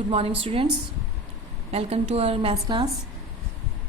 Good morning, students. Welcome to our math class.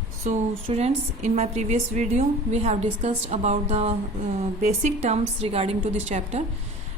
So students, in my previous video we have discussed about the basic terms regarding to this chapter,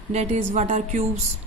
that is what are cubes,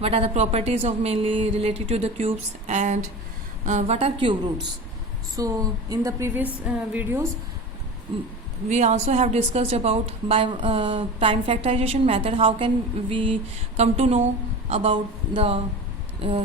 what are the properties of mainly related to the cubes, and what are cube roots. So in the previous videos we also have discussed about by prime factorization method how can we come to know about the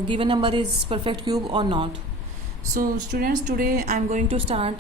given number is perfect cube or not. So students, today I am going to start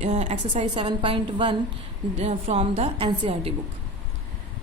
exercise 7.1 from the NCERT book.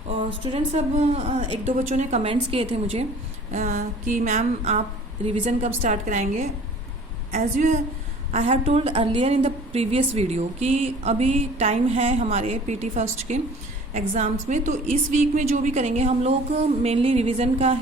और students, अब एक दो बच्चों ने comments किए थे मुझे कि मैम आप रिवीजन कब स्टार्ट कराएंगे. As you I have told earlier in the previous video कि अभी टाइम है हमारे पीटी फर्स्ट के एग्ज़ाम्स में, तो इस वीक में जो भी करेंगे हम लोग मेनली रिवीजन का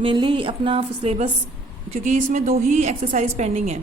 मेनली अपना सिलेबस, क्योंकि इसमें दो ही एक्सरसाइज पेंडिंग है.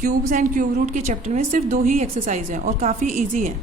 क्यूब्स एंड क्यूब रूट के चैप्टर में सिर्फ दो ही एक्सरसाइज है और काफ़ी इजी है.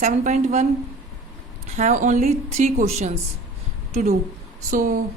7.1 have only 3 questions to do. So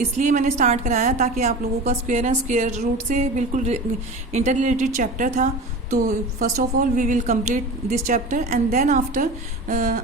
इसलिए मैंने स्टार्ट कराया ताकि आप लोगों का स्क्वायर एंड स्क्वायर रूट से बिल्कुल इंटर रिलेटेड चैप्टर था. तो first of all we will complete this chapter and then after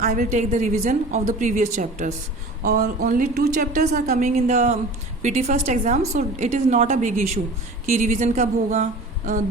I will take the revision of the previous chapters. और only 2 chapters are coming in the PT first exam, so it is not a big issue कि revision कब होगा.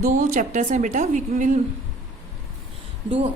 2 chapters हैं बेटा, we will do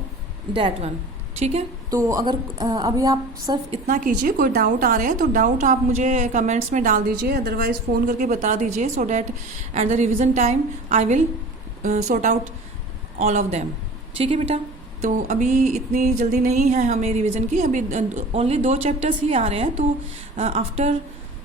that one. ठीक है, तो अगर अभी आप सिर्फ इतना कीजिए, कोई डाउट आ रहे हैं तो डाउट आप मुझे कमेंट्स में डाल दीजिए, अदरवाइज फ़ोन करके बता दीजिए, so that at the revision time I will sort out all of them. ठीक है बेटा, तो अभी इतनी जल्दी नहीं है हमें रिवीजन की, अभी ओनली 2 चैप्टर्स ही आ रहे हैं. तो after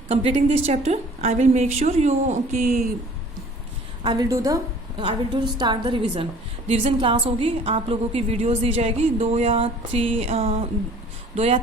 completing this chapter I will make sure you कि I will do start the revision class होगी. आप लोगों की वीडियोस दी जाएगी 2 या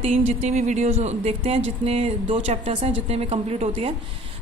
3 जितनी भी वीडियोस देखते हैं, जितने 2 चैप्टर्स हैं जितने में कंप्लीट होती है,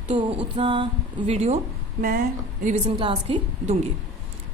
तो उतना वीडियो मैं रिवीजन क्लास की दूंगी.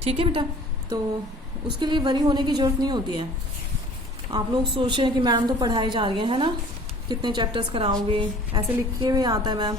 ठीक है बेटा, तो उसके लिए वरी होने की ज़रूरत नहीं होती है. आप लोग सोच रहे हैं कि मैम तो पढ़ाई जा रही है ना, कितने चैप्टर्स कराओगे, ऐसे लिखे हुए आता है मैम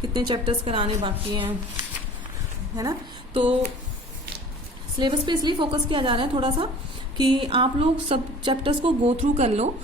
कितने चैप्टर्स कराने बाकी हैं, है ना. तो सिलेबस पे इसलिए फोकस किया जा रहा है थोड़ा सा कि आप लोग सब चैप्टर्स को गो थ्रू कर लो,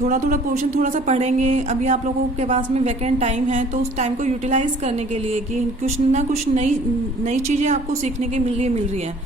थोड़ा पोर्शन थोड़ा सा पढ़ेंगे. अभी आप लोगों के पास में वैकेंट टाइम है, तो उस टाइम को यूटिलाइज करने के लिए कि कुछ ना कुछ नई चीज़ें आपको सीखने के लिए मिल रही है.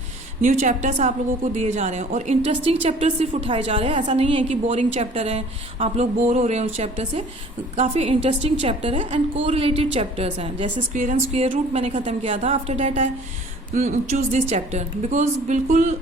न्यू चैप्टर्स आप लोगों को दिए जा रहे हैं और इंटरेस्टिंग चैप्टर्स सिर्फ उठाए जा रहे हैं. ऐसा नहीं है कि बोरिंग चैप्टर है, आप लोग बोर हो रहे हैं उस चैप्टर से. काफ़ी इंटरेस्टिंग चैप्टर है एंड को रिलेटेड चैप्टर्स हैं. जैसे स्क्वायर एंड स्क्वायर रूट मैंने ख़त्म किया था, after that I choose this chapter because बिल्कुल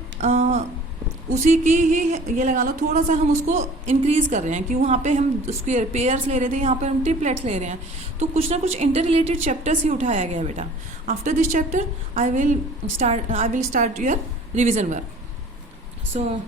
उसी की ही ये लगा लो, थोड़ा सा हम उसको इंक्रीज कर रहे हैं कि वहाँ पे हम स्क्वायर पेयर्स ले रहे थे, यहाँ पे हम ट्रिपलेट्स ले रहे हैं. तो कुछ ना कुछ इंटर रिलेटेड चैप्टर्स ही उठाया गया बेटा. After this chapter I will start your revision work. So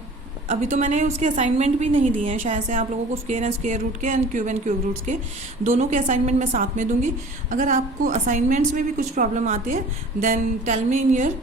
अभी तो मैंने उसके असाइनमेंट भी नहीं दिए हैं, शायद से आप लोगों को स्क्वायर एंड स्क्वायर रूट के एंड क्यूब रूट्स के दोनों के असाइनमेंट मैं साथ में दूंगी. अगर आपको असाइनमेंट्स में भी कुछ प्रॉब्लम आती है then tell me in your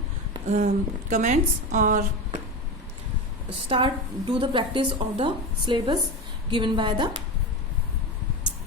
comments और start do the practice of the syllabus given by the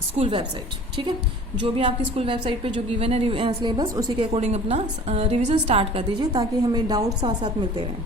school website. ठीक है, जो भी आपकी स्कूल वेबसाइट पे जो गिवन है सिलेबस, उसी के अकॉर्डिंग अपना रिवीजन स्टार्ट कर दीजिए ताकि हमें डाउट साथ साथ मिलते रहें.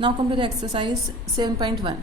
Now come to the exercise 7.1.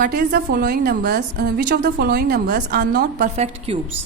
what is the following numbers, which of the following numbers are not perfect cubes.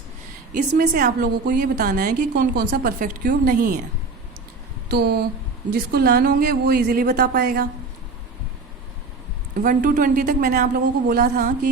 इसमें से आप लोगों को ये बताना है कि कौन कौन सा परफेक्ट क्यूब नहीं है. तो जिसको लर्न होंगे वो इजीली बता पाएगा. 1 to 20 तक मैंने आप लोगों को बोला था कि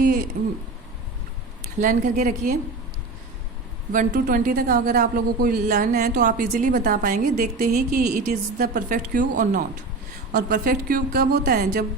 लर्न करके रखिए. 1 to 20 तक अगर आप लोगों को लर्न है तो आप इजीली बता पाएंगे देखते ही कि it is the perfect cube और नॉट. और परफेक्ट क्यूब कब होता है, जब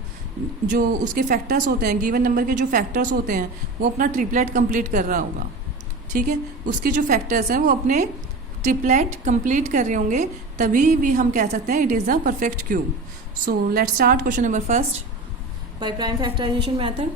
जो उसके फैक्टर्स होते हैं, गिवन नंबर के जो फैक्टर्स होते हैं वो अपना ट्रिपलेट कंप्लीट कर रहा होगा. ठीक है, उसके जो फैक्टर्स हैं वो अपने ट्रिपलेट कंप्लीट कर रहे होंगे, तभी भी हम कह सकते हैं it is the perfect cube. So let's start question number first by prime factorisation method.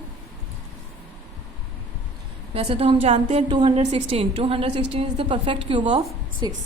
वैसे तो हम जानते हैं 216 is the perfect cube of 6.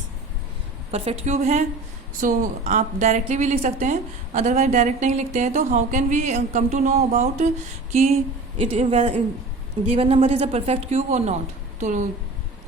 Perfect cube है, सो आप डायरेक्टली भी लिख सकते हैं, अदरवाइज डायरेक्ट नहीं लिखते हैं तो how can we come to know about कि it given number is a perfect cube और नॉट. तो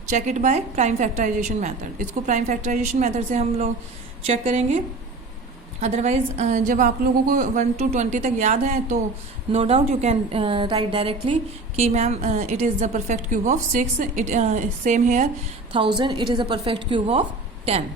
check it by prime factorisation method. इसको प्राइम फैक्टराइजेशन मेथड से हम लोग चेक करेंगे। अदरवाइज जब आप लोगों को 1 to 20 तक याद है तो no doubt you can write directly कि ma'am it is the perfect cube of 6, it same here 1000 it is the perfect cube of 10।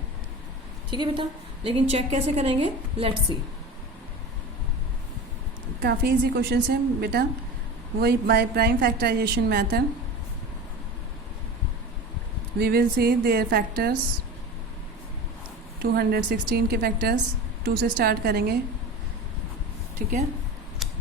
ठीक है बेटा, लेकिन चेक कैसे करेंगे, लेट्स सी। काफ़ी इजी क्वेश्चन है बेटा, वही by prime factorisation method we will see their factors. 216 के फैक्टर्स 2 से स्टार्ट करेंगे। ठीक है,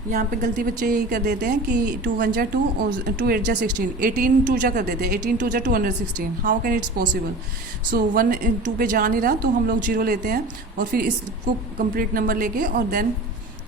यहाँ पे गलती बच्चे यही कर देते हैं कि 2 1 जा 2 और 2 8 जा 16, 18 2 जा कर देते हैं, 18 2 जा 216। How can it's possible? So 1 2 पे जा नहीं रहा तो हम लोग 0 लेते हैं और फिर इसको कंप्लीट नंबर लेके और देन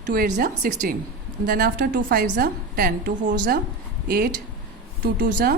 2 8 जा 16, देन आफ्टर 2 5 जा 10, 2 4 जा 8, 2 2 जा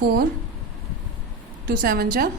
4, 2 7 जा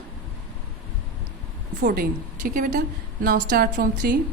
14। ठीक है बेटा, नाउ स्टार्ट फ्रॉम 3,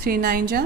3 9 जा,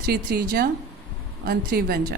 3 3 जा और 3 1 जा।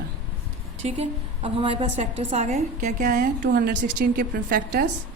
ठीक है, अब हमारे पास फैक्टर्स आ गए। क्या क्या आए हैं? 216 के फैक्टर्स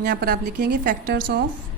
यहाँ पर आप लिखेंगे। Factors of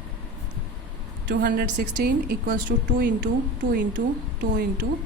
216 equals to 2 into 2 into 2 into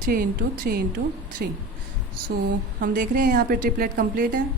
3 into 3 into 3। So हम देख रहे हैं यहाँ पे ट्रिपलेट कंप्लीट है।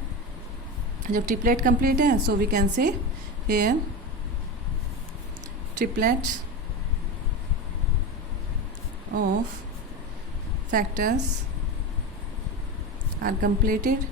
जब ट्रिपलेट कंप्लीट है so we can say here triplets of factors are completed,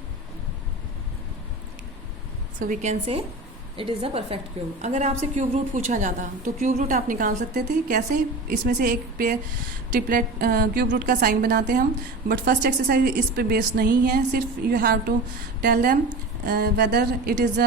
so we can say it is a perfect cube। अगर आपसे क्यूब रूट पूछा जाता तो क्यूब रूट आप निकाल सकते थे। कैसे? इसमें से एक पे ट्रिपलेट क्यूब रूट का साइन बनाते हम, बट फर्स्ट एक्सरसाइज इस पे बेस्ड नहीं है। सिर्फ you have to tell them whether it is a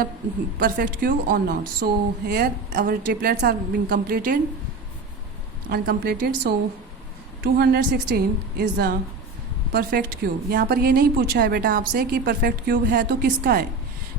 perfect cube or not। So here our triplets are being completed and completed, so 216 is the perfect cube। यहाँ पर ये नहीं पूछा है बेटा आपसे कि perfect cube है तो किसका है।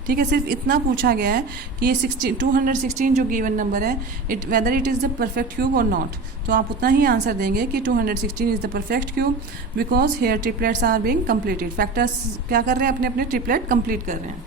ठीक है, सिर्फ इतना पूछा गया है कि ये 216 जो गिवन नंबर है it whether it is the perfect cube और नॉट। तो आप उतना ही आंसर देंगे कि 216 is the perfect cube because here triplets are being completed. Factors क्या कर रहे हैं? अपने अपने ट्रिपलेट कंप्लीट कर रहे हैं।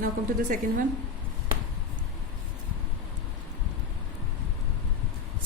Now come to the second one.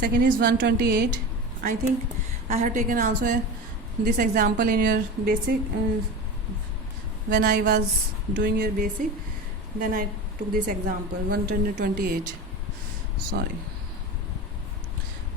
Second is 128। I think I have taken also this example in your basic when I was doing your basic, then I took this example 128, sorry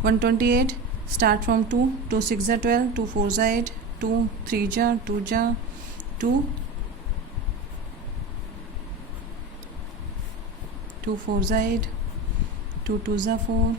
128 start from 2, 2 6 are 12, 2 4 are 8, 2 3 ja 2 ja 2, 2 4 are 8, 2 2 are 4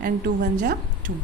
and 2 1 are 2।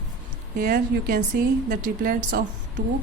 Here you can see the triplets of 2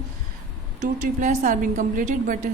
triplets are being completed, but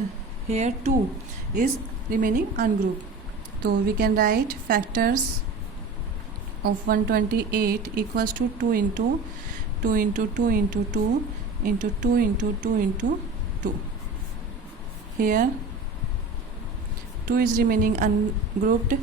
here 2 is remaining ungrouped, so we can write factors of 128 equals to 2 into 2 into 2 into 2 into 2 into 2 into 2। here 2 is remaining ungrouped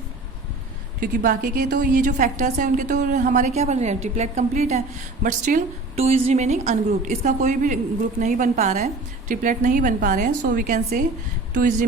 क्योंकि बाकी के तो ये जो factors हैं उनके तो हमारे क्या बन रहे हैं? ट्रिपलेट कंप्लीट है, but still 2 is remaining ungrouped. इसका कोई भी ग्रुप नहीं बन पा रहा है, ट्रिपलेट नहीं बन पा रहे हैं। So we can say 2 is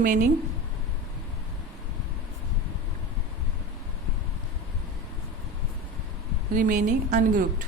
remaining ungrouped.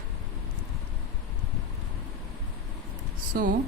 So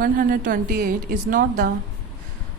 128 is not the,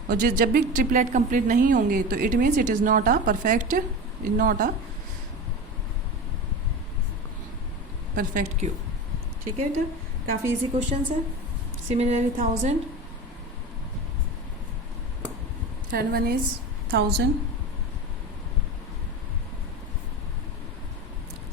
और जब भी ट्रिपलेट कंप्लीट नहीं होंगे तो it means it is not a perfect cube. ठीक है बेटा, काफ़ी इजी क्वेश्चन है। Similarly 1000, third one is 1000।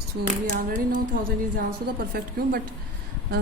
So we already know 1000 is also the perfect cube, but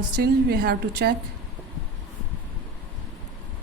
still we have to check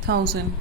1000।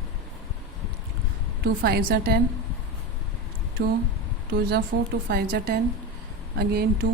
2 5s are 10, 2 2s are 4, 2 5s are 10, again 2,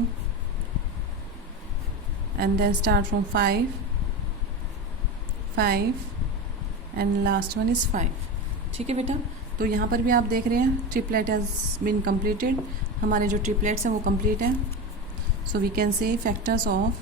and then start from 5 and last one is 5। ठीक है बेटा, तो यहाँ पर भी आप देख रहे हैं ट्रिपलेट हैज़ बीन कंप्लीटेड। हमारे जो ट्रिपलेट्स हैं वो कंप्लीट हैं। So we can say factors of,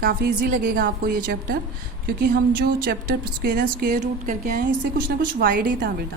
काफ़ी इजी लगेगा आपको ये चैप्टर, क्योंकि हम जो चैप्टर स्क्वायर रूट करके आए हैं इससे कुछ ना कुछ वाइड ही था बेटा।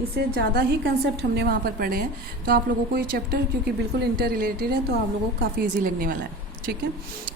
इससे ज़्यादा ही कंसेप्ट हमने वहाँ पर पढ़े हैं, तो आप लोगों को ये चैप्टर क्योंकि बिल्कुल इंटर रिलेटेड है तो आप लोगों को काफ़ी ईजी लगने वाला है. ठीक है.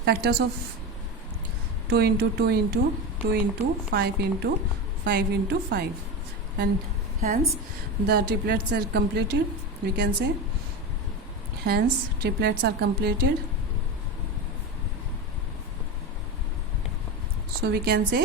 Factors of 2 into 2 into 2 into 5 into 5 into 5, and hence the triplets are completed. We can say hence triplets are completed. So we can say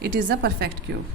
it is a perfect cube.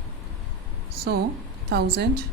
So 1000.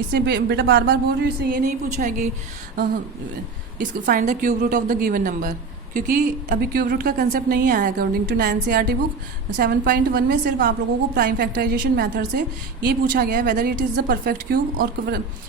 इससे बेटा बार बार बोल रही हूँ, इससे ये नहीं पूछा है कि इसको find the cube root of the given number, क्योंकि अभी क्यूब रूट का कंसेप्ट नहीं आया अकॉर्डिंग टू NCERT बुक. 7.1 में सिर्फ आप लोगों को प्राइम फैक्टराइजेशन मेथड से ये पूछा गया है whether it is the perfect cube, और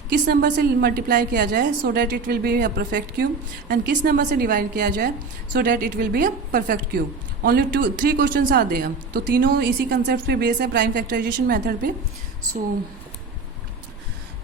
किस नंबर से मल्टीप्लाई किया जाए so that it will be a perfect cube, and किस नंबर से डिवाइड किया जाए so that it will be a perfect cube. Only 3 question are there, तो तीनों इसी कंसेप्ट पे बेस है, प्राइम फैक्टराइजेशन मेथड पे. सो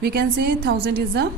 we can say 1000 is the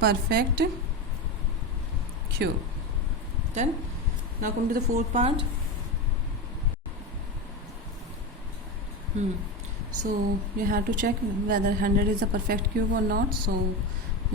perfect cube. Then now come to the fourth part. So you have to check whether 100 is a perfect cube or not. So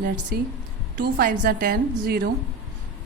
let's see. 2 5s are 10, 0,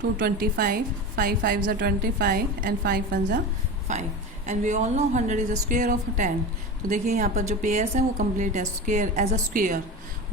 2 25, 5 5s are 25, and 5 1s are 5. And we all know 100 is a square of 10. तो देखिए यहाँ पर जो pairs है वो complete है square as a square.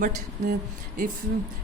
But if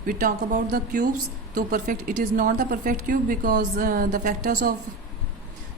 we talk about the cubes, तो perfect, it is not the perfect cube because the factors of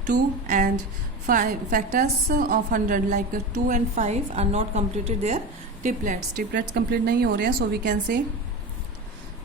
2 and 5, factors of 100 like 2 and 5 are not completed their triplets. Triplets complete नहीं हो रहे हैं, so we can say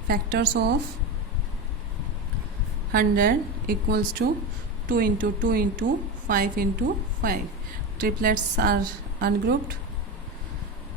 factors of 100 equals to 2 into 2 into 5 into 5. Triplets are ungrouped.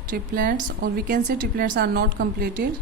Triplets, or we can say triplets are not completed.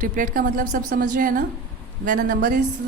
Triplet का मतलब सब समझ रहे हैं ना, when a number is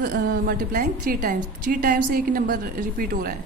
multiplying 3 times, 3 times से एक ही number repeat हो रहा है.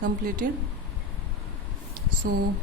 completed. So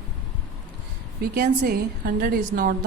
we can say 100 is not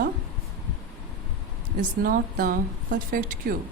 the perfect cube.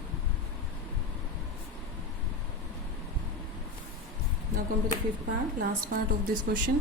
Now come to the fifth part, last part of this question.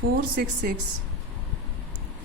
4 6 6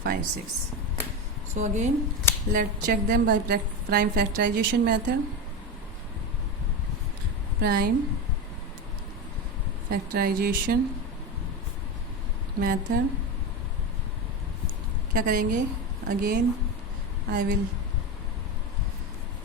5 6. So again let's check them by prime factorization method. Prime factorization method क्या करेंगे? Again I will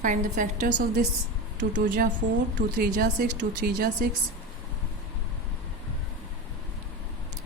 find the factors of this. 2 2 जा 4, 2 3 जा 6, 2 3 जा 6,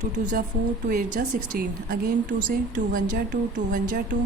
2 2 जा 4, 2 8 जा 16. Again 2 से 2 1 जा 2, 2 1 जा 2,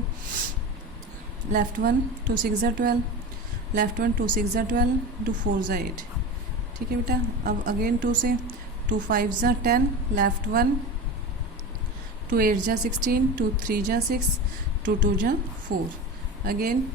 left 1, 2 6 जा 12, left 1, 2 6 जा 12, 2 4 जा 8. ठीक है बेटा. अब अगेन 2 से 2 5 जा 10, left 1, 2 8 जा 16, 2 3 जा 6, 2 2 जा 4. Again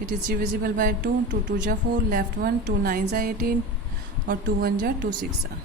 it is divisible by 2, 2 2 जा 4, left 1, 2 9 जा 18 और 2 1 जा 2 6 जा.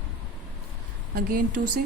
Again 2 से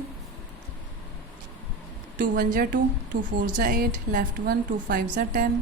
2 1 जा 2, 2 4 जा 8, left 1, 2 5 जा 10,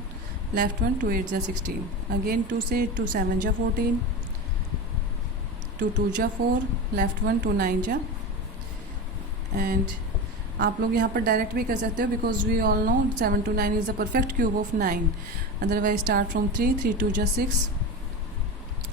left 1, 2 8 जा 16. Again 2 से 2 7 जा 14, 2 2 जा 4, left 1, 2 9 जा. एंड आप लोग यहाँ पर डायरेक्ट भी कर सकते हो because we all know 7 to 9 is the perfect cube of 9. Otherwise start from 3, 3 2 जा 6,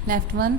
लेफ्ट 1,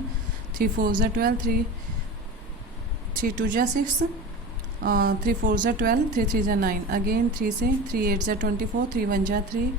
3 4 जा 12, 3 2 जा 6, 3 4 जा 12, 3 3 जा 9. अगेन 3 से 3 8 जा 24, 3 1 जा 3,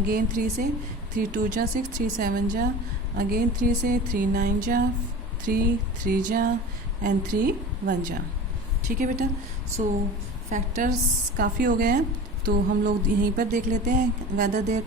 अगेन 3 से 3 2 जा 6, 3 7 जा, अगेन 3 से 3 9 जा, 3 3 जा एंड 3 1 जा. ठीक है बेटा. सो फैक्टर्स काफ़ी हो गए हैं तो हम लोग यहीं पर देख लेते हैं whether their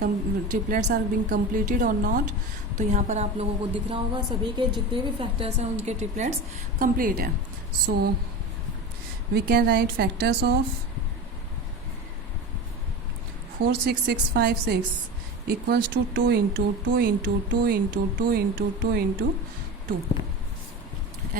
triplets are being completed और नॉट. तो यहाँ पर आप लोगों को दिख रहा होगा सभी के जितने भी फैक्टर्स हैं उनके ट्रिपलेट्स कंप्लीट हैं. So we can write factors of 4 6 6 5 6 equals to 2 into 2 into 2 into 2 into 2 into 2.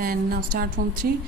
And now start from 3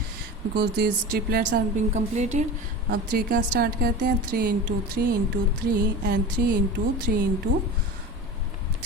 because these triplets are being completed. अब 3 का स्टार्ट करते हैं. 3 into 3 into 3 and 3 into 3 into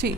3.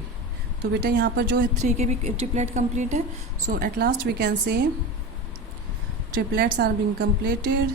तो बेटा यहाँ पर जो है 3 के भी ट्रिपलेट कंप्लीट है. So at last we can say triplets are being completed.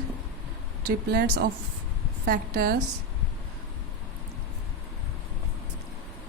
Triplets of factors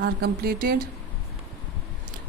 are completed.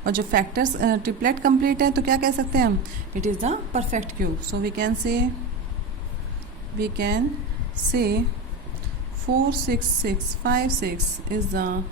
और जो फैक्टर्स ट्रिपलेट कंप्लीट है तो क्या कह सकते हैं हम, it is the perfect cube. So we can say 4 6 6 5 6 is the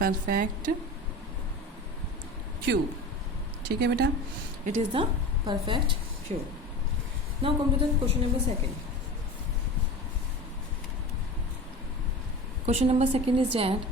perfect cube. ठीक है बेटा, it is the perfect cube. Now come to the question number second. Question number second is that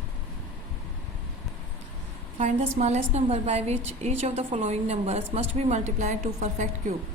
find the smallest number by which each of the following numbers must be multiplied to perfect cube।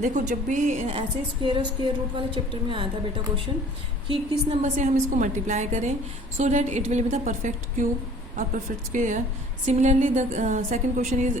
देखो, जब भी ऐसे square और square root वाले chapter में आया था बेटा क्वेश्चन कि किस नंबर से हम इसको मल्टीप्लाई करें so that it will be the perfect cube और perfect square. Similarly the second question is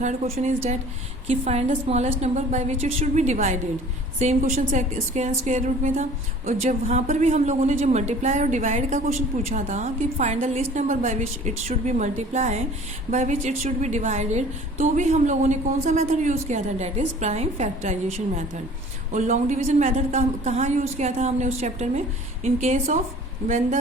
third question is that कि find the smallest number by which it should be divided. Same question square root में था, और जब वहाँ पर भी हम लोगों ने जब मल्टीप्लाई और डिवाइड का क्वेश्चन पूछा था कि find the least number by which it should be multiply by which it should be divided, तो भी हम लोगों ने कौन सा मेथड यूज़ किया था, that is prime factorisation method. और लॉन्ग डिवीजन मेथड कहाँ यूज़ किया था हमने उस चैप्टर में, in case of when the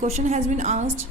question has been asked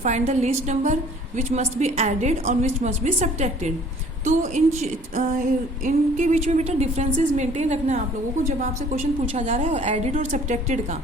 find the least number which must be added or which must be subtracted। तो इनके बीच में बेटा डिफरेंसेस मेंटेन रखना है आप लोगों को जब आपसे क्वेश्चन पूछा जा रहा है एडिड और सब्ट्रैक्टेड का।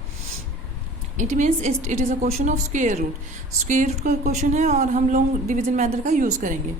It means it is a question of square root का क्वेश्चन है और हम लॉन्ग डिवीजन मेथड का यूज़ करेंगे।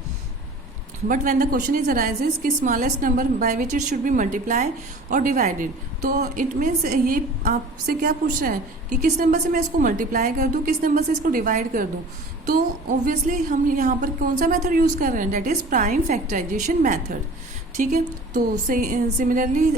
But when the question is arises कि smallest number by which it should be multiply और डिवाइडेड, तो इट मीन्स ये आपसे क्या पूछ रहा है कि किस नंबर से मैं इसको मल्टीप्लाई कर दूँ, किस नंबर से इसको डिवाइड कर दूँ। तो ऑब्वियसली हम यहाँ पर कौन सा मेथड यूज़ कर रहे हैं, that is prime factorisation method. ठीक है, तो सिमिलरली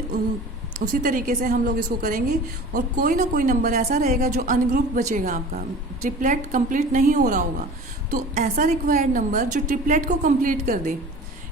उसी तरीके से हम लोग इसको करेंगे और कोई ना कोई नंबर ऐसा रहेगा जो अनग्रुप बचेगा, आपका ट्रिपलेट कंप्लीट नहीं हो रहा होगा, तो ऐसा रिक्वायर्ड नंबर जो ट्रिपलेट को कंप्लीट कर दे,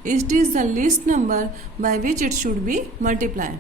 it is the least number by which it should be multiply.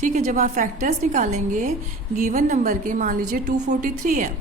ठीक है, जब आप फैक्टर्स निकालेंगे गिवन नंबर के, मान लीजिए 243 है,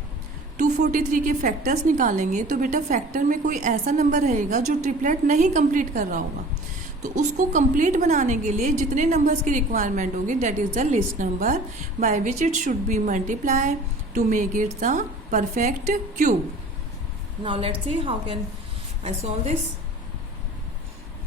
243 के फैक्टर्स निकालेंगे तो बेटा फैक्टर में कोई ऐसा नंबर रहेगा जो ट्रिपलेट नहीं कंप्लीट कर रहा होगा, तो उसको कंप्लीट बनाने के लिए जितने नंबर्स की रिक्वायरमेंट होगी that is the least number by which it should be multiply to make it the perfect cube. Now let's see how can I solve this.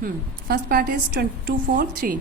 First part is 2 4 3।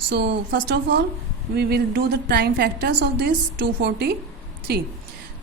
So first of all we will do the prime factors of this 243।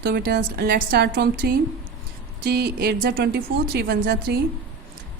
तो बेटा let's start from 3 8 जा 24, 3 1 जा 3,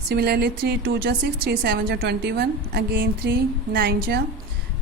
similarly 3 2 ja 6, 3 7 ja 21, again 3 9 ja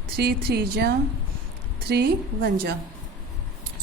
3 3 ja 3 1 ja।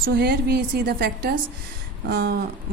So here we see the factors,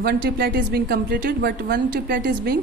one triplet is being completed but one triplet is being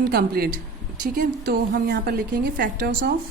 incomplete। ठीक है, तो हम यहाँ पर लिखेंगे factors of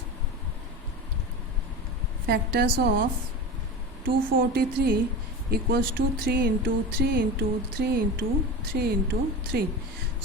243 equals to 3 into 3 into 3 into 3 into 3।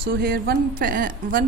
So here one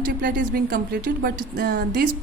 triplet is being completed, but this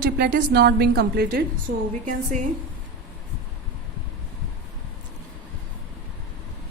triplet is not being completed. So we can say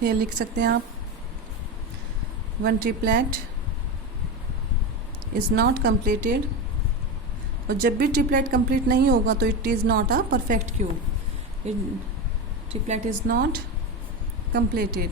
here लिख सकते हैं आप one triplet is not completed, और जब भी triplet complete नहीं होगा तो it is not a perfect cube. Triplet is not completed.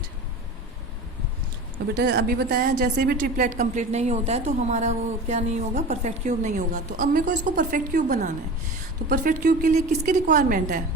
तो बेटा अभी बताया जैसे भी ट्रिपलेट कंप्लीट नहीं होता है तो हमारा वो क्या नहीं होगा, परफेक्ट क्यूब नहीं होगा। तो अब मेरे को इसको परफेक्ट क्यूब बनाना है, तो परफेक्ट क्यूब के लिए किसकी रिक्वायरमेंट है,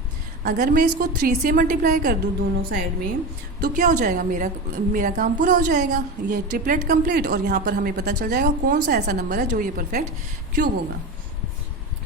अगर मैं इसको 3 से मल्टीप्लाई कर दूँ दोनों साइड में तो क्या हो जाएगा, मेरा काम पूरा हो जाएगा, ये ट्रिपलेट कंप्लीट, और यहाँ पर हमें पता चल जाएगा कौन सा ऐसा नंबर है जो ये परफेक्ट क्यूब होगा।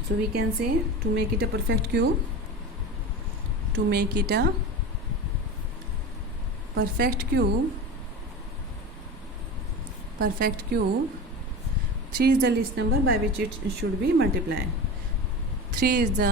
So we can say to make it a perfect cube, to make it a perfect cube 3 is the least number by which it should be multiplied। 3 is the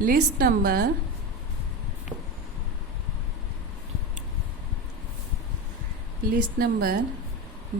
least number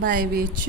by which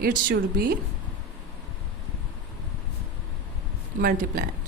it should be multiplied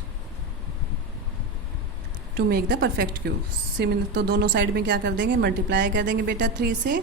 to make the perfect cube. Similar तो दोनों side में क्या कर देंगे, multiply कर देंगे बेटा 3 से,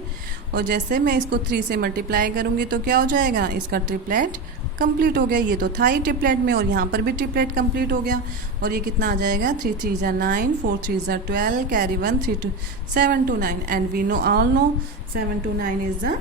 और जैसे मैं इसको 3 से मल्टीप्लाई करूँगी तो क्या हो जाएगा, इसका ट्रिपलेट कंप्लीट हो गया, ये तो था ही ट्रिपलेट में और यहाँ पर भी ट्रिपलेट कंप्लीट हो गया। और ये कितना आ जाएगा, 3 3 ज़ा 9, 4 3 ज़ा 12, carry 1 3 2 7 to 9 and we know all know 7 to 9 is the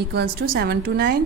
equals to 7 to 9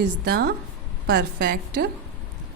is the perfect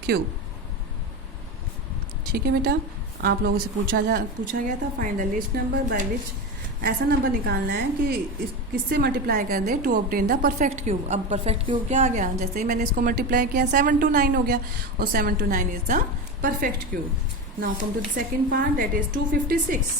cube। ठीक है बेटा, आप लोगों से पूछा गया था find the least number by which, ऐसा नंबर निकालना है कि किससे मल्टीप्लाई कर दे to obtain the perfect cube. अब परफेक्ट क्यूब क्या आ गया, जैसे ही मैंने इसको मल्टीप्लाई किया 7 to 9 हो गया और 7 to 9 is the perfect cube. Now come to the second part, that is 256।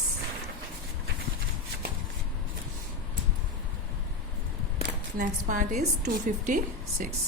Next part is 256.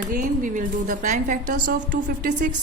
Again we will do the prime factors of 256.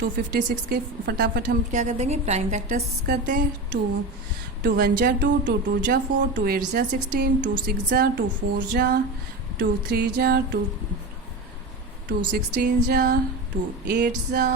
256 के फटाफट हम क्या कर देंगे, प्राइम फैक्टर्स करते हैं। 2 1 जा 2, 2 2 जा 4, 2 8 जा 16, 2 6 जा 2 4 जा 2 3 जा 2 16 जा 2 8 जा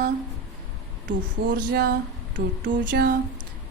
2 4 जा 2 2 जा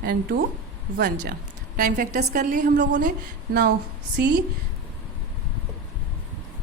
एंड 2 1 जा। प्राइम फैक्टर्स कर लिए हम लोगों ने। Now see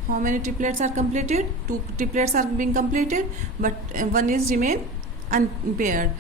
how many triplets are completed, 2 triplets are being completed but 1 is remain unpaired,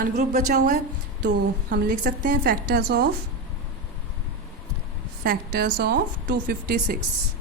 ungroup बचा हुआ है। तो हम लिख सकते हैं factors of 256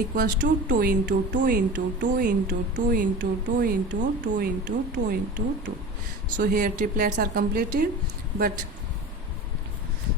equals to 2 into 2 into 2 into 2 into 2 into 2 into 2 into 2. So here triplets are completed, but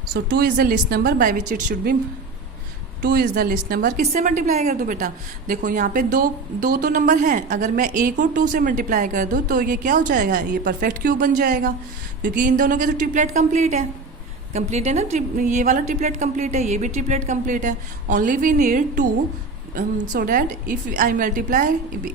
so 2 is the least number by which it should be, 2 is the least number। किससे multiply कर दो बेटा, देखो यहाँ पे दो तो number हैं, अगर मैं a को 2 से मल्टीप्लाई कर दूँ तो ये क्या हो जाएगा, ये परफेक्ट क्यूब बन जाएगा, क्योंकि इन दोनों के तो ट्रिपलेट कंप्लीट है ना, ये वाला ट्रिपलेट कंप्लीट है, ये भी ट्रिपलेट कंप्लीट है। Only we need 2 so that if I multiply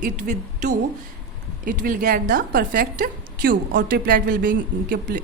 it with 2 it will get the perfect cube or triplet will be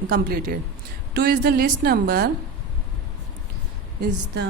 completed। 2 is the least number, is the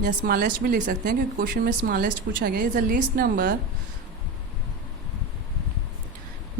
या smallest भी लिख सकते हैं क्योंकि क्वेश्चन में smallest पूछा गया। Is the least number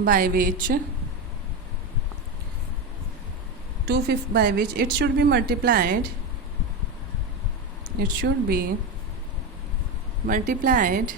by which by which it should be multiplied, it should be multiplied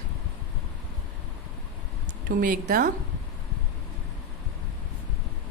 to make the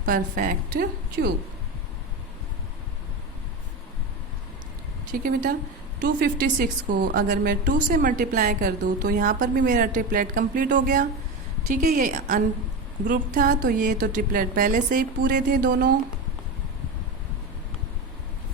perfect cube। ठीक है बेटा, 256 को अगर मैं 2 से मल्टीप्लाई कर दूँ तो यहाँ पर भी मेरा ट्रिपलेट कंप्लीट हो गया। ठीक है, ये अनग्रुप था तो ये तो ट्रिपलेट पहले से ही पूरे थे दोनों।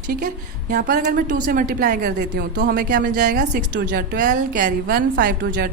ठीक है, यहाँ पर अगर मैं 2 से मल्टीप्लाई कर देती हूँ तो हमें क्या मिल जाएगा, 6 2 जा 12, कैरी 1, 5 2 जा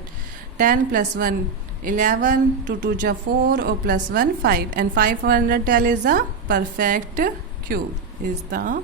10 प्लस 1 11, 2 2 जा 4 और plus 1 5 and 512 is the perfect cube, is the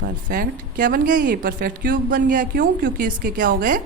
perfect, क्या बन गया, ये परफेक्ट क्यूब बन गया। क्यों, क्योंकि इसके क्या हो गए,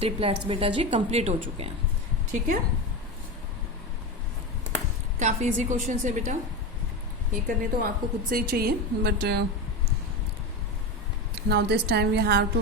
ट्रिपलेट्स बेटा जी कंप्लीट हो चुके हैं। ठीक है, काफ़ी इजी क्वेश्चन है बेटा, ये करने तो आपको खुद से ही चाहिए, but now this time we have to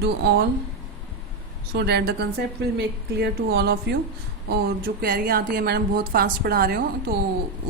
do all so that the concept will make clear to all of you। और जो क्वेरी आती है मैडम बहुत फास्ट पढ़ा रहे हो तो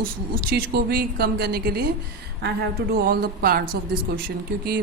उस चीज़ को भी कम करने के लिए I have to do all the parts of this question, क्योंकि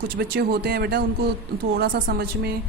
कुछ बच्चे होते हैं बेटा उनको थोड़ा सा समझ में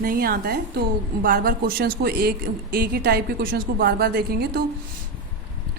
नहीं आता है, तो बार बार क्वेश्चंस को एक ही टाइप के क्वेश्चंस को बार बार देखेंगे तो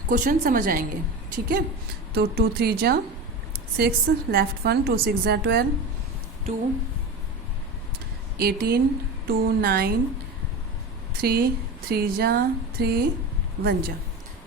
क्वेश्चन समझ आएंगे। ठीक है, तो 2 3 जा 6, लेफ्ट 1, 2 6 जा 12, 2 18, 2 9, 3 3 जा 3 1 जा।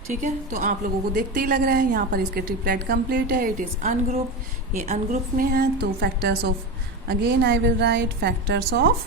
ठीक है, तो आप लोगों को देखते ही लग रहा है यहाँ पर इसके ट्रिपलेट कंप्लीट है, इट इज़ अनग्रुप, ये अनग्रुप में है। तो factors of, again I will write factors of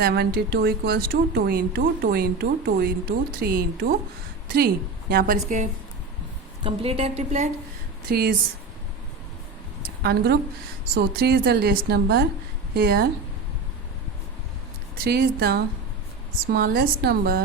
72 equals to 2 into 2 into 2 into 3 into 3। यहाँ पर इसके कंप्लीट है triplet, 3 is ungroup, so 3 is the least number here, 3 is the smallest number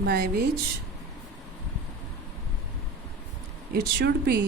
by which it should be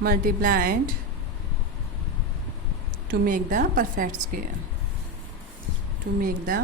multiplied to make the perfect square. To make the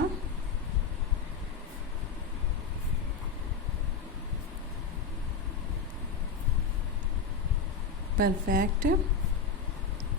perfect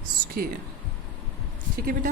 square. ठीक है बेटा,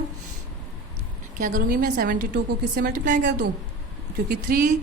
क्या करूँगी मैं 72 को किससे मल्टीप्लाई कर दूँ, क्योंकि 3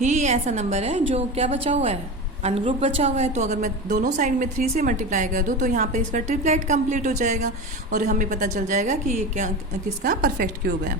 ही ऐसा नंबर है जो क्या बचा हुआ है, अनग्रुप बचा हुआ है. तो अगर मैं दोनों साइड में 3 से मल्टीप्लाई कर दूँ तो यहाँ पे इसका ट्रिपलेट कंप्लीट हो जाएगा और हमें पता चल जाएगा कि ये क्या किसका परफेक्ट क्यूब है.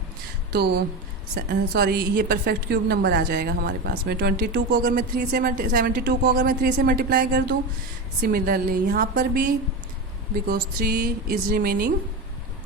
तो सॉरी, ये परफेक्ट क्यूब नंबर आ जाएगा हमारे पास में. 72 को अगर मैं 3 से 72 को अगर मैं 3 से मल्टीप्लाई कर दूँ, सिमिलरली यहाँ पर भी बिकॉज 3 इज़ रिमेनिंग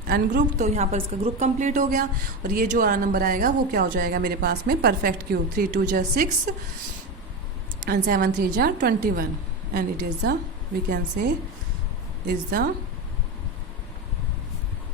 अनग्रुप, तो यहाँ पर इसका ग्रुप कंप्लीट हो गया और ये जो नंबर आएगा वो क्या हो जाएगा मेरे पास में, परफेक्ट क्यूब. 3 2 जा 6 and 7 3 जा 21 and it is the, we can say, is the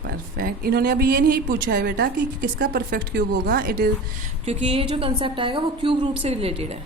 perfect. इन्होंने अभी ये नहीं पूछा है बेटा कि किसका परफेक्ट क्यूब होगा. इट इज़, क्योंकि ये जो कंसेप्ट आएगा वो क्यूब रूट से रिलेटेड है.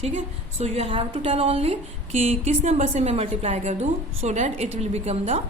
ठीक है, so you have to tell only कि किस नंबर से मैं मल्टीप्लाई कर दूँ so that it will become the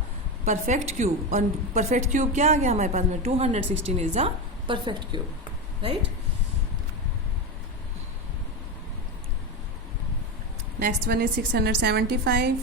perfect cube. और परफेक्ट क्यूब क्या आ गया हमारे पास में, 216 is the perfect cube, right. Next one is 675.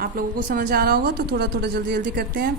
आप लोगों को समझ आ रहा होगा तो थोड़ा थोड़ा जल्दी जल्दी करते हैं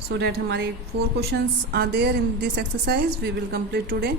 सो डैट हमारे 4 questions are there in this exercise we will complete today.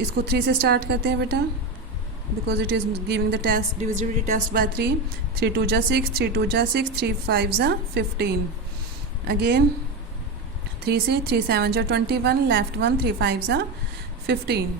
इसको 3 से स्टार्ट करते हैं बेटा, because it is giving the test divisibility test by 3. 3 2 जा 6, 3 2 जा 6, 3 5 जा 15. Again 3 से 3 7 जा 21, left 1, 3 5 जा 15.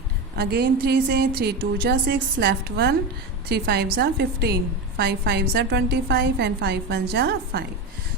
Again 3 से 3 2 जा 6, left 1, 3 5 जा 15, 5 5 जा 25 and 5 1 जा 5.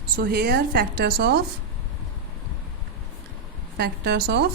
So here factors of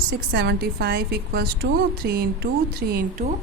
675 equals to 3 into 3 into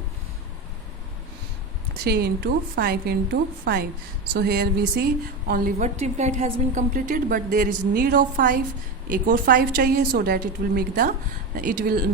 3 into 5 into 5. So here we see only one triplet has been completed, but there is need of 5. एक और 5 चाहिए so that it will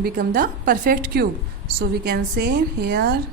become the perfect cube. So we can say here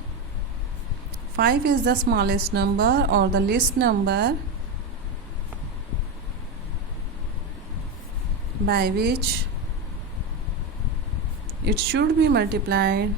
5 is the smallest number or the least number by which it should be multiplied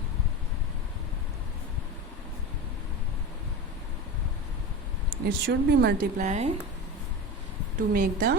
to make the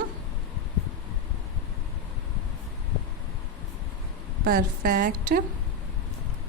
perfect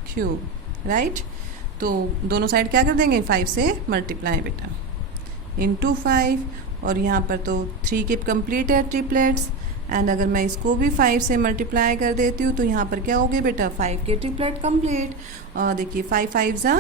cube, right. तो दोनों side क्या कर देंगे, 5 से multiply बेटा into 5. और यहाँ पर तो 3 के कंप्लीट है ट्रिपलेट्स, एंड अगर मैं इसको भी 5 से मल्टीप्लाई कर देती हूँ तो यहाँ पर क्या हो गया बेटा, 5 के ट्रिपलेट कंप्लीट. देखिए 5 5 जा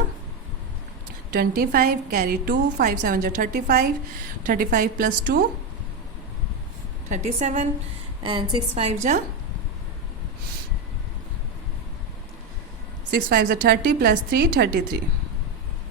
25, कैरी 2, 5 7 जा 35, 35 प्लस 2 37 एंड 6 5 जा 30 plus 3 33,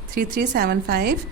3 3 7 5.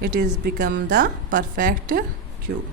It is become the perfect cube.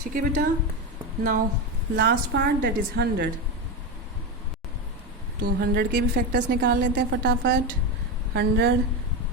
ठीक है बेटा. Now last part that is 100. तो 100 के भी फैक्टर्स निकाल लेते हैं फटाफट. 100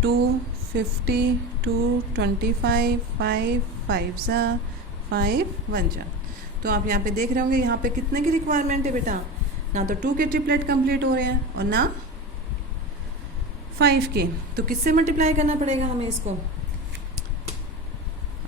2 50 2 25 5 5 जा 5 1 जा. तो आप यहाँ पे देख रहे होंगे यहाँ पे कितने की रिक्वायरमेंट है बेटा, ना तो 2 के ट्रिपलेट कंप्लीट हो रहे हैं और ना 5 के. तो किससे मल्टीप्लाई करना पड़ेगा हमें इसको.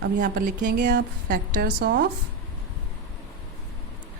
अब यहाँ पर लिखेंगे आप factors of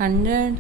100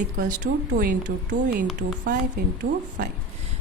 equals to 2 into 2 into 5 into 5.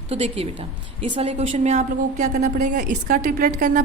तो देखिए बेटा इस वाले क्वेश्चन में आप लोगों को क्या करना पड़ेगा, इसका ट्रिपलेट करना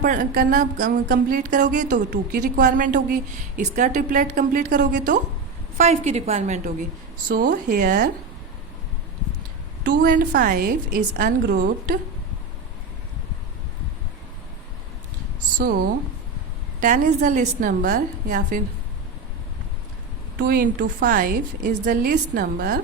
कंप्लीट करोगे तो 2 की रिक्वायरमेंट होगी, इसका ट्रिपलेट कंप्लीट करोगे तो 5 की रिक्वायरमेंट होगी. So here 2 and 5 is ungrouped, so 10 is the least number, या फिर 2 into 5 is the least number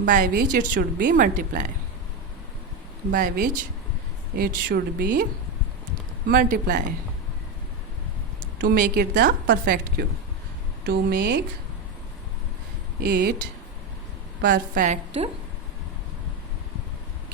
by which it should be multiplied. To make it the perfect cube. To make it perfect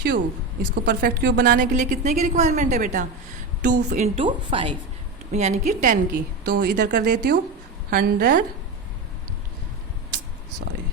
cube. इसको perfect cube बनाने के लिए कितने की requirement है बेटा? 2 × 5 यानी कि 10 की। तो इधर कर देती हूँ 100, सॉरी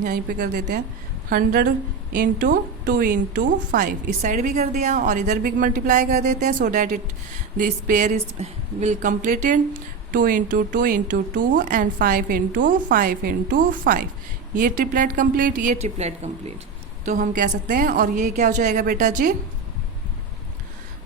यहीं पे कर देते हैं 100 × 2 × 5, इस साइड भी कर दिया और इधर भी मल्टीप्लाई कर देते हैं सो that it this pair is will completed 2 × 2 × 2 and 5 × 5 × 5। ये ट्रिपलेट कंप्लीट, ये ट्रिपलेट कंप्लीट। तो हम कह सकते हैं, और ये क्या हो जाएगा बेटा जी?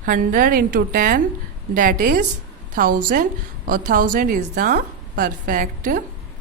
100 × 10 दैट इज 1000 और 1000 is the perfect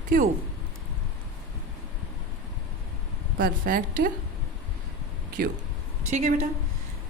cube. Perfect cube. ठीक है बेटा,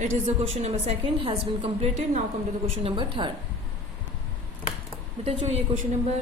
it is the question number second has been completed. Now come to the question number third. बेटा जो ये क्वेश्चन नंबर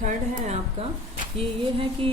थर्ड है आपका, ये है कि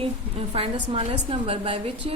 find the smallest number by which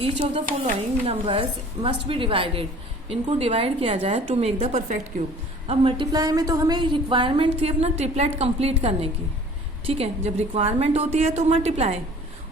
each of the following numbers must be divided. इनको divide किया जाए to make the perfect cube. अब मल्टीप्लाई में तो हमें रिक्वायरमेंट थी अपना ट्रिपलेट कंप्लीट करने की, ठीक है। जब रिक्वायरमेंट होती है तो मल्टीप्लाई,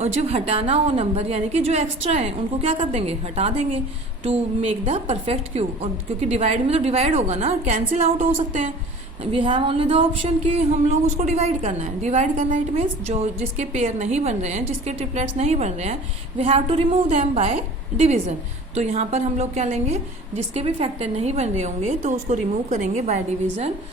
और जब हटाना हो नंबर यानी कि जो एक्स्ट्रा है उनको क्या कर देंगे? हटा देंगे to make the perfect cube. और क्योंकि डिवाइड में तो डिवाइड होगा ना, कैंसिल आउट हो सकते हैं। We have only the option कि हम लोग उसको डिवाइड करना है। डिवाइड करना इट मीन्स जो जिसके पेयर नहीं बन रहे हैं, जिसके ट्रिपलेट्स नहीं बन रहे हैं, we have to remove them by division. तो यहाँ पर हम लोग क्या लेंगे? जिसके भी फैक्टर नहीं बन रहे होंगे तो उसको रिमूव करेंगे bye division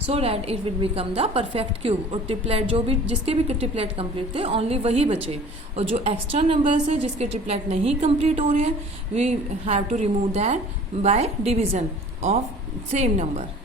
so that it will become the perfect cube. और ट्रिपलेट जो भी जिसके भी ट्रिपलेट कंप्लीट थे ओनली वही बचे, और जो एक्स्ट्रा नंबर्स है जिसके ट्रिपलेट नहीं कंप्लीट हो रहे हैं we have to remove that by division of same number.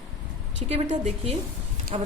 ठीक है बेटा, देखिए our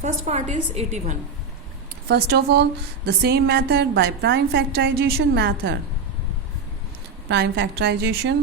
first part is 81. First of all, the same method by prime factorization method. Prime factorization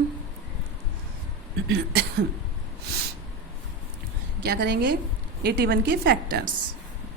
क्या करेंगे? 81 के फैक्टर्स।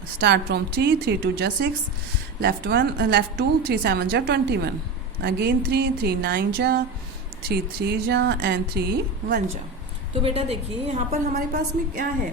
Start from 3, 3 2 जा 6, left 2, 3 7 जा 21, again 3, 3 9 जा, 3 3 जा and 3 1 जा। तो बेटा देखिए यहाँ पर हमारे पास में क्या है?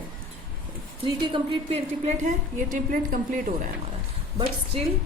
3 के कंप्लीट ट्रिपलेट है, ये ट्रिपलेट कंप्लीट हो रहा है हमारा, बट स्टिल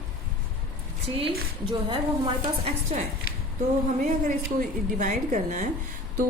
3 जो है वो हमारे पास एक्स्ट्रा है। तो हमें अगर इसको डिवाइड करना है तो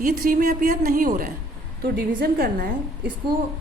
ये 3 में अपीयर नहीं हो रहा है, तो डिवीजन करना है। इसको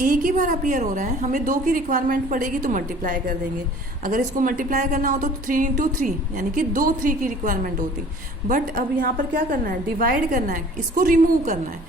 एक ही बार अपीयर हो रहा है, हमें 2 की रिक्वायरमेंट पड़ेगी तो मल्टीप्लाई कर देंगे। अगर इसको मल्टीप्लाई करना हो तो 3 × 3 यानी कि 2 3 की रिक्वायरमेंट होती। बट अब यहाँ पर क्या करना है? डिवाइड करना है, इसको रिमूव करना है।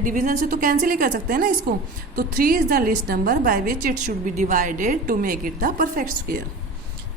डिवीजन से तो कैंसिल ही कर सकते हैं ना इसको। तो 3 is the least number by which it should be divided to make it the perfect square.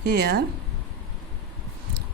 Here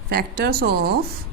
factors of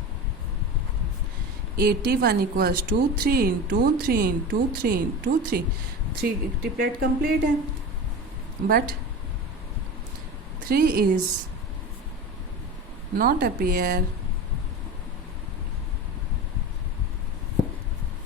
81 equals to 3 × 3 × 3 × 3। 3 triplet complete है, but 3 is not appear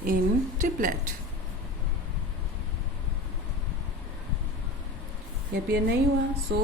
in triplet। ये appear नहीं हुआ, so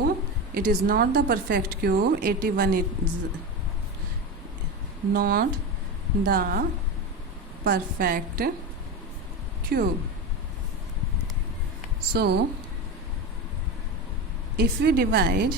it is not the perfect cube। 81 is not the perfect cube। So if we divide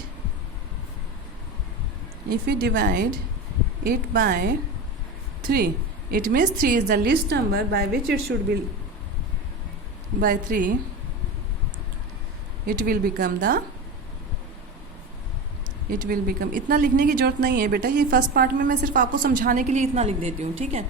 it by 3, it means 3 is the least number by which it should be by 3 it will become इतना लिखने की जरूरत नहीं है बेटा, ये first part में मैं सिर्फ आपको समझाने के लिए इतना लिख देती हूँ, ठीक है।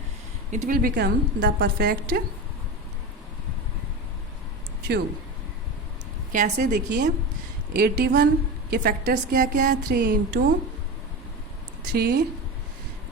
It will become the perfect cube. कैसे? देखिए 81 के फैक्टर्स क्या क्या है? 3 × 3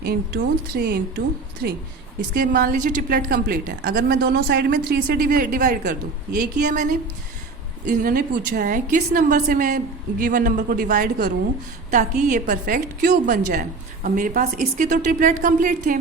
× 3 × 3। इसके मान लीजिए ट्रिपलेट कंप्लीट है। अगर मैं दोनों साइड में 3 से डिवाइड कर दूँ, यही किया मैंने। इन्होंने पूछा है किस नंबर से मैं गिवन नंबर को डिवाइड करूं ताकि ये परफेक्ट क्यूब बन जाए। अब मेरे पास इसके तो ट्रिपलेट कंप्लीट थे,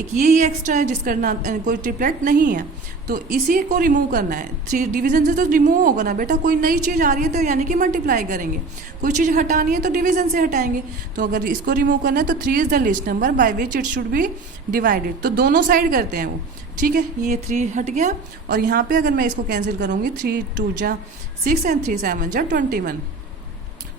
एक ये ही एक्स्ट्रा है जिसका कोई ट्रिपलेट नहीं है, तो इसी को रिमूव करना है। 3 डिवीजन से तो रिमूव होगा ना बेटा, कोई नई चीज़ आ रही है तो यानी कि मल्टीप्लाई करेंगे, कोई चीज़ हटानी है तो डिवीजन से हटाएंगे। तो अगर इसको रिमूव करना है तो 3 is the least number by which it should be divided. तो दोनों साइड करते हैं वो, ठीक है। ये 3 हट गया, और यहाँ पे अगर मैं इसको कैंसिल करूँगी 3 2 जा 6 एंड 3 7 जा 21।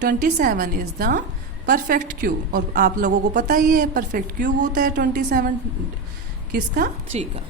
27 इज द परफेक्ट क्यूब। और आप लोगों को पता ही है परफेक्ट क्यूब होता है 27 किसका, 3 का।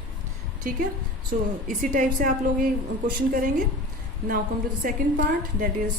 ठीक है, सो इसी टाइप से आप लोग ये क्वेश्चन करेंगे। Now come to the second part, that is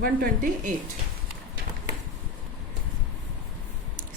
128।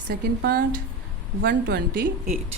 Second part 128।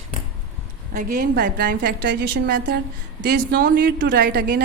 Again by prime factorization method, there is no need to write again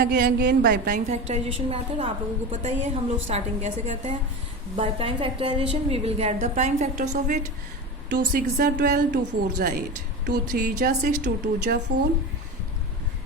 by prime factorization method। आप लोगों को पता ही है हम लोग स्टार्टिंग कैसे करते हैं। by prime factorization we will get the prime factors of it। 2 6 जा 12, 2 4 जा 8, 2 3 जा 6, 2 2 जा 4,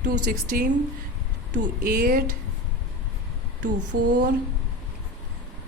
2 16, 2 8, 2 4,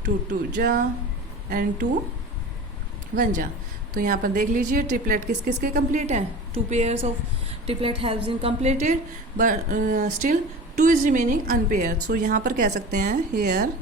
2 2 जा एंड 2 1 जा। तो यहाँ पर देख लीजिए ट्रिपलेट किस किस के कंप्लीट हैं। 2 pairs of triplet have been completed but still 2 is remaining unpaired. So यहाँ पर कह सकते हैं हेयर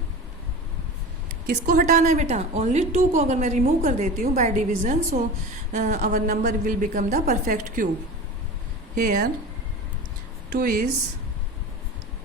किसको हटाना है बेटा, ओनली 2 को अगर मैं रिमूव कर देती हूँ by division, so our number will become the perfect cube. Here 2 is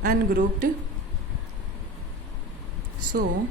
ungrouped, so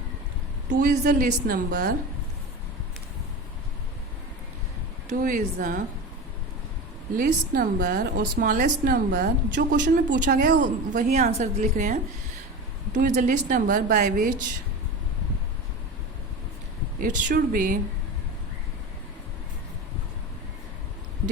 2 is the least number, 2 is the least number और smallest number। जो क्वेश्चन में पूछा गया वही आंसर लिख रहे हैं। 2 is the least number by which it should be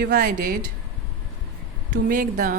divided to make the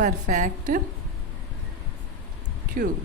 perfect cube।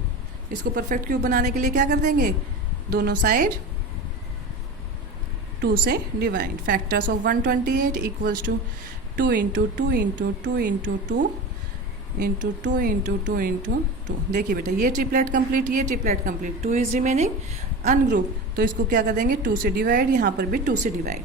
इसको परफेक्ट क्यूब बनाने के लिए क्या कर देंगे, दोनों साइड 2 से divide. Factors of 128 equals to 2 into 2 into 2 into 2 into 2 into 2 into 2। देखिए बेटा ये ट्रिपलेट कंप्लीट, ये triplet complete, 2 is remaining ungroup, तो इसको क्या कर देंगे 2 से डिवाइड, यहाँ पर भी 2 से डिवाइड।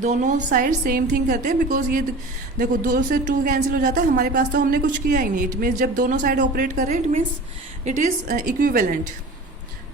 दोनों साइड सेम थिंग करते हैं बिकॉज ये देखो 2 से 2 कैंसिल हो जाता है, हमारे पास तो हमने कुछ किया ही नहीं। इट मीन्स जब दोनों साइड ऑपरेट कर रहे हैं it means it is equivalent.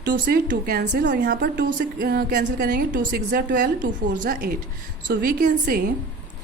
2 से 2 कैंसिल और यहाँ पर 2 से कैंसिल करेंगे, 2 6 जा 12, 2 4 जा 8। So we can say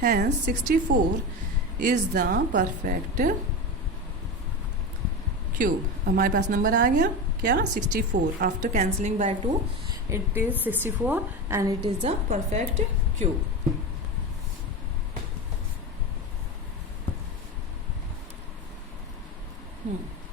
hence 64 is the perfect cube. हमारे पास नंबर आ गया क्या, 64। After cancelling by 2 it is 64 and it is the perfect cube.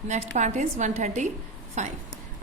Next part is 135।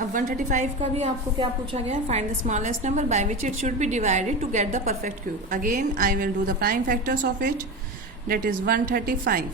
अब 135 का भी आपको क्या पूछा गया, find the smallest number by which it should be divided to get the perfect cube. Again I will do the prime factors of it, that is 135।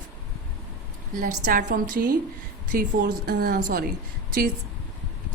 Let's start from 3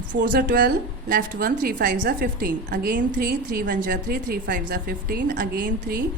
4 जा 12, left 1, 3 5 जा 15, again 3 1 जा 3, 3 5 जा 15, again 3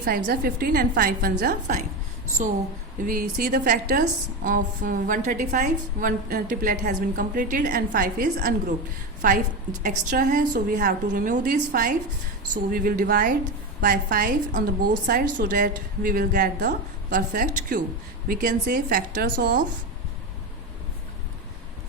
5 जा 15 and 5 1 जा 5। So we see the factors of 135, one triplet has been completed and 5 is ungrouped, 5 extra है, so we have to remove these 5, so we will divide by 5 on the both sides so that we will get the perfect cube। We can say factors of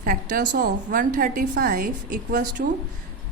135 equals to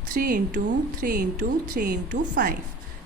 3 into 3 into 3 into 5,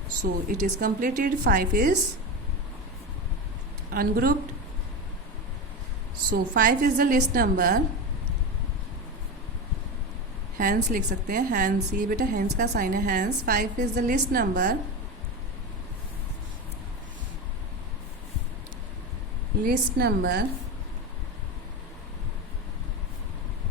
so it is completed, 5 is ungrouped, so 5 is the least number, hence लिख सकते हैं hence, ये बेटा hence का sign है, hence 5 is the least number,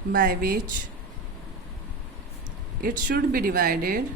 by which it should be divided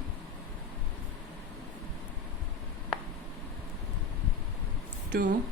to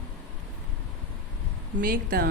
make the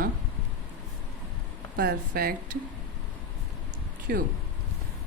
perfect cube.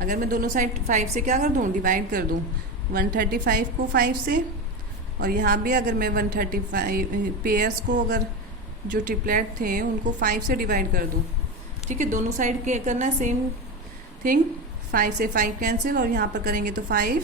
अगर मैं दोनों साइड 5 से क्या कर दूँ, डिवाइड कर दूँ, 135 को 5 से, और यहाँ भी अगर मैं 135 पेयर्स को अगर जो ट्रिपलेट थे उनको 5 से डिवाइड कर दूँ। ठीक है, दोनों साइड क्या करना है, सेम थिंग, 5 से 5 कैंसिल और यहाँ पर करेंगे तो 5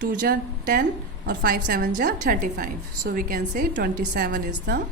2 जा 10 और 5 7 जा 35। सो वी कैन से 27 इज द,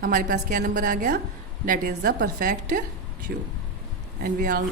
हमारे पास क्या नंबर आ गया, that is the perfect cube, and we all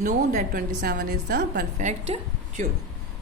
know that 27 is the perfect cube.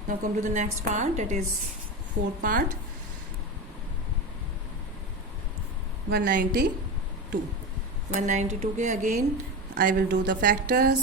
Now come to the next part, that is fourth part, 192। 192 के again I will do the factors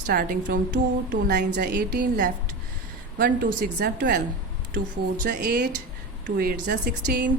starting from 2. 2 9 जा 18, left 1 2 6 जा 12, 2 4 जा 8, 2 8 जा 16,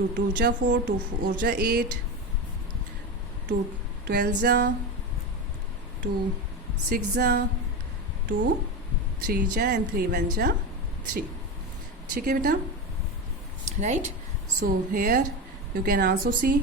2 2 जा 4, 2 4 जा 8, 2 12 जा, 2 6 जा, 2 3 जा एंड 3 1 जा 3. ठीक है बेटा, right. So here you can also see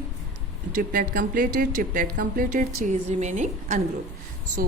triplet completed, 3 is remaining ungrouped. So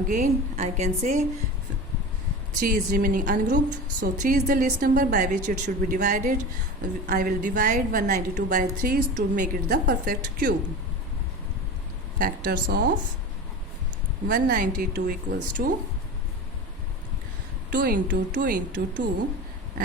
again I can say 3 is remaining ungrouped, so 3 is the least number by which it should be divided. I will divide 192 by 3 to make it the perfect cube. Factors of 192 equals to 2 into 2 into 2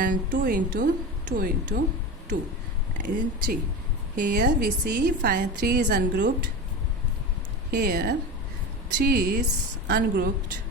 and 2 into 2 into 2 and 3. Here we see 3 is ungrouped. Here 3 is ungrouped.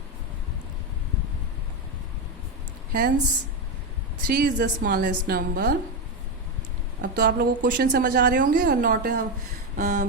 Hence 3 is the smallest number. अब तो आप लोगों को question समझ आ रहे होंगे और not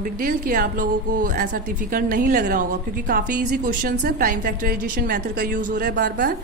big deal कि आप लोगों को ऐसा डिफिकल्ट नहीं लग रहा होगा, क्योंकि काफ़ी इजी क्वेश्चन है. प्राइम फैक्टराइजेशन मेथड का यूज़ हो रहा है बार बार.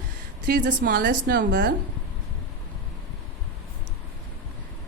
3 is the smallest number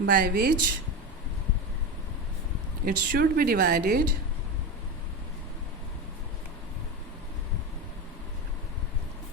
by which it should be divided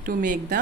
to make the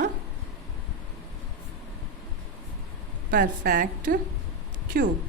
perfect cube.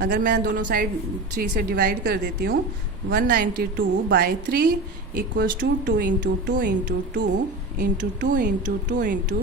अगर मैं दोनों साइड 3 से डिवाइड कर देती हूँ, 192 by 3 equals to 2 into 2 into 2 into 2 into 2 into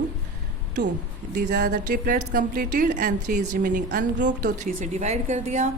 2. These are the triplets completed and 3 is remaining ungrouped. तो 3 से divide कर दिया,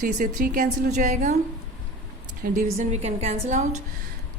3 से 3 कैंसिल हो जाएगा, division we can cancel out.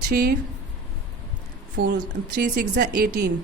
3 6 जा 18,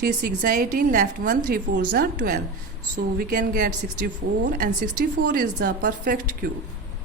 3 6 जा 18, लेफ्ट 1, 3 4 जा 12. So we can get 64 and 64 is the perfect cube.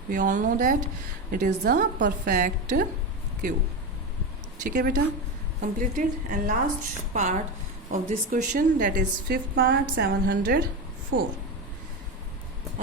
We all know that it is the perfect cube. ठीक है बेटा, completed. And last part of this question, that is fifth part, 704.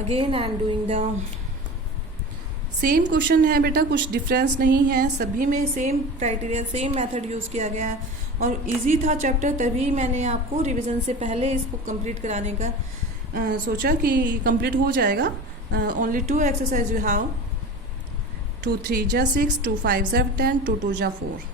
Again I am doing the same question है बेटा, कुछ difference नहीं है, सभी में same criteria same method use किया गया है और इजी था चैप्टर, तभी मैंने आपको रिवीजन से पहले इसको कंप्लीट कराने का सोचा कि कंप्लीट हो जाएगा. Only 2 exercise you have. 2 3 जा 6, 2 5 जा 10, 2 2 जा 4,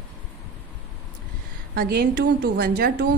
अगेन 2 2 1 जा 2,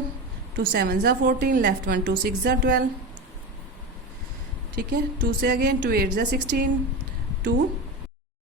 2 7 जा 14, लेफ्ट 1 2 6 जा 12. ठीक है, 2 से अगेन 2 8 जा 16, 2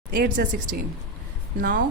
8 जा 16. नाउ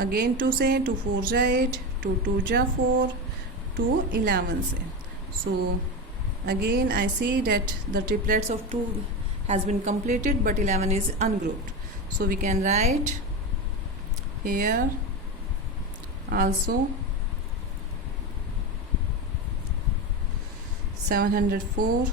अगेन 2 से 2 4 जा 8, 2 2 जा 4, 2 11 से. So again I see that the triplets of 2 has been completed but 11 is ungrouped. So we can write here also 704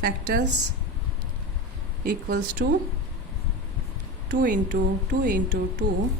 factors equals to 2 into 2 into 2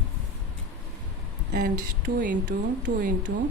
and 2 into 2 into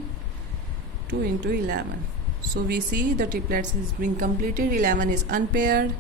2 into 11. So we see the triplets is being completed. 11 is unpaired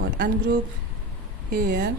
or ungrouped. Here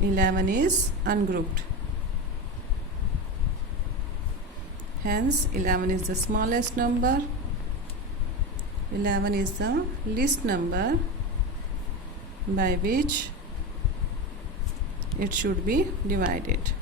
11 is ungrouped. Hence 11 is the smallest number. 11 is the least number by which it should be divided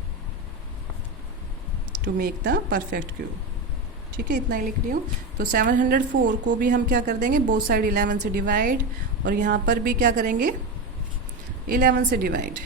to make the perfect cube. ठीक है, इतना ही लिख रही हूँ. तो 704 को भी हम क्या कर देंगे, बोथ साइड 11 से डिवाइड, और यहाँ पर भी क्या करेंगे 11 से डिवाइड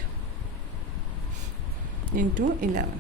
इंटू 11.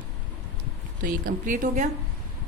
तो ये कंप्लीट हो गया,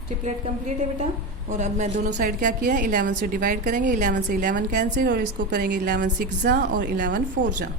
ट्रिपलेट कंप्लीट है बेटा. और अब मैं दोनों साइड क्या किया, 11 से डिवाइड करेंगे, 11 से 11 कैंसिल, और इसको करेंगे 11 6 जा और 11 4 जा.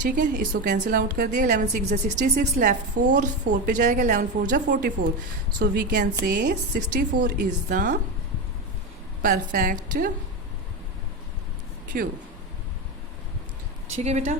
ठीक है, इसको कैंसिल आउट कर दिया. 11 6 जा 66, लेफ्ट 4 4 पे जाएगा, 11 4 जा 44. सो वी कैन से 64 इज द परफेक्ट क्यूब. ठीक है बेटा,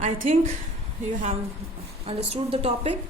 I think you have understood the topic.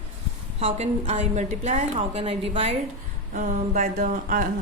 How can I multiply, how can I divide, by the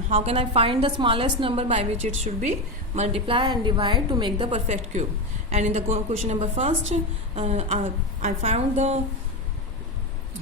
how can I find the smallest number by which it should be multiply and divide to make the perfect cube. And in the question number first, I found the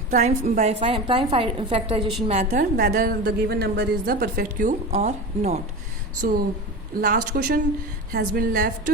prime factorization method whether the given number is the perfect cube or not. So last question has been left.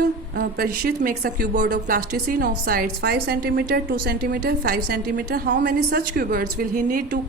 Parishit makes a cuboid of plasticine of sides 5 cm, 2 cm, 5 cm. How many such cuboids will he need to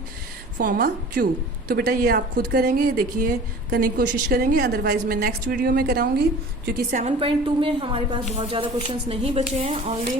form a cube? तो बेटा ये आप खुद करेंगे, देखिए करने की कोशिश करेंगे, अदरवाइज मैं नेक्स्ट वीडियो में कराऊंगी क्योंकि 7.2 में हमारे पास बहुत ज़्यादा क्वेश्चंस नहीं बचे हैं. Only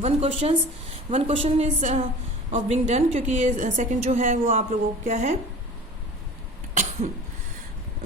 one question is of being done, क्योंकि ये सेकंड जो है वो आप लोगों को क्या है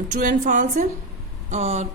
ट्रू एंड फॉल्स है, और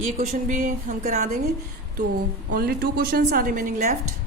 ये क्वेश्चन भी हम करा देंगे. तो only 2 questions are remaining left.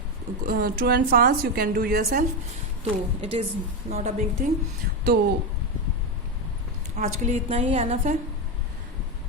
True and false you can do yourself, तो it is not a big thing. तो आज के लिए इतना ही एनफ है.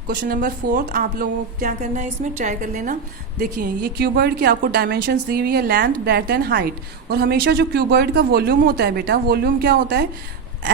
क्वेश्चन नंबर 4 आप लोगों को क्या करना है, इसमें ट्राई कर लेना. देखिए ये क्यूबॉइड की आपको डायमेंशंस दी हुई है, लेंथ, ब्रेड्थ एंड हाइट. और हमेशा जो क्यूबॉइड का वॉल्यूम होता है बेटा, वॉल्यूम क्या होता है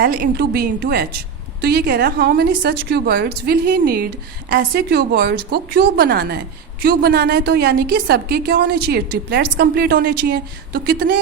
L into B into H. तो ये कह रहा है how many such cuboids will he need. ऐसे क्यूबॉइड्स को क्यूब बनाना है. क्यूब बनाना है तो यानी कि सबके क्या होने चाहिए, ट्रिपलेट्स कंप्लीट होने चाहिए. तो कितने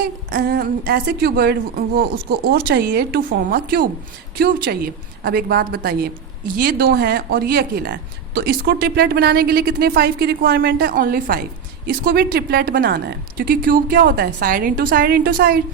ऐसे क्यूबॉइड वो उसको और चाहिए टू फॉर्म अ क्यूब चाहिए. अब एक बात बताइए, ये 2 हैं और ये अकेला है, तो इसको ट्रिपलेट बनाने के लिए कितने 5 की रिक्वायरमेंट है, ओनली 5. इसको भी ट्रिपलेट बनाना है क्योंकि क्यूब क्या होता है, side into side into side.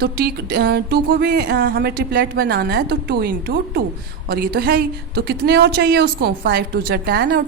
तो 2 को भी हमें ट्रिपलेट बनाना है, तो 2 इंटू 2, और ये तो है ही. तो कितने और चाहिए उसको, 5 2 10 और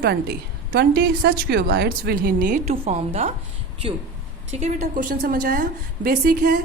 20 such cuboids will he need to form the cube. ठीक है बेटा, क्वेश्चन समझ आया, बेसिक है.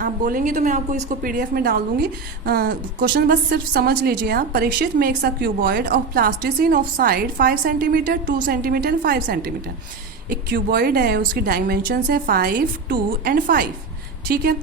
आप बोलेंगे तो मैं आपको इसको PDF में डाल दूंगी. क्वेश्चन बस सिर्फ समझ लीजिए आप. Parikshit makes a cuboid of plasticine of side 5 centimetre, 2 centimetre and 5 centimetre. एक क्यूबॉइड है, उसकी डायमेंशंस है 5, 2 एंड 5. ठीक है,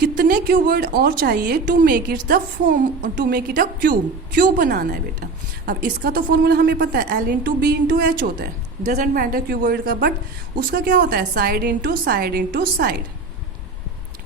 कितने क्यूबॉइड और चाहिए to make it the form, to make it a cube बनाना है बेटा. अब इसका तो फॉर्मूला हमें पता है, L into B into H होता है, डजेंट मैटर क्यूबॉइड का, बट उसका क्या होता है, side into side into side.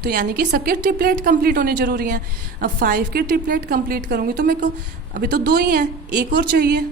तो यानी कि सबके ट्रिपलेट कंप्लीट होने जरूरी हैं. अब 5 के ट्रिपलेट कंप्लीट करूंगी तो मेरे को अभी तो 2 ही हैं, एक और चाहिए.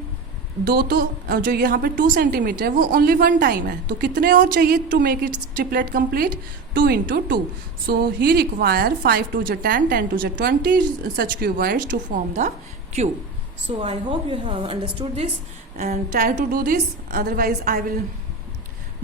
2 तो जो यहाँ पे 2 सेंटीमीटर है वो ओनली 1 टाइम है, तो कितने और चाहिए to make it triplet complete, 2 into 2. So he require 5 2 10, 10 2 20 such cuboids to form the cube. So I hope you have understood this and try to do this, otherwise I will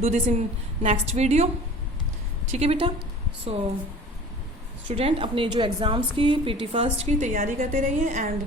do this in next video. ठीक है बेटा. So student अपने जो exams की PT first की तैयारी करते रहिए, एंड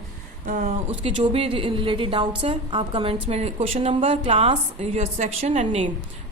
उसके जो भी रिलेटेड डाउट्स है आप कमेंट्स में question number, class, your section and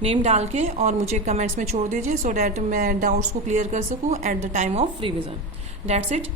name डाल के और मुझे कमेंट्स में छोड़ दीजिए, सो डैट मैं डाउट्स को क्लियर कर सकूँ at the time of revision. That's it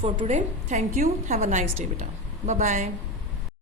for today. Thank you. Have a nice day बेटा. Bye bye.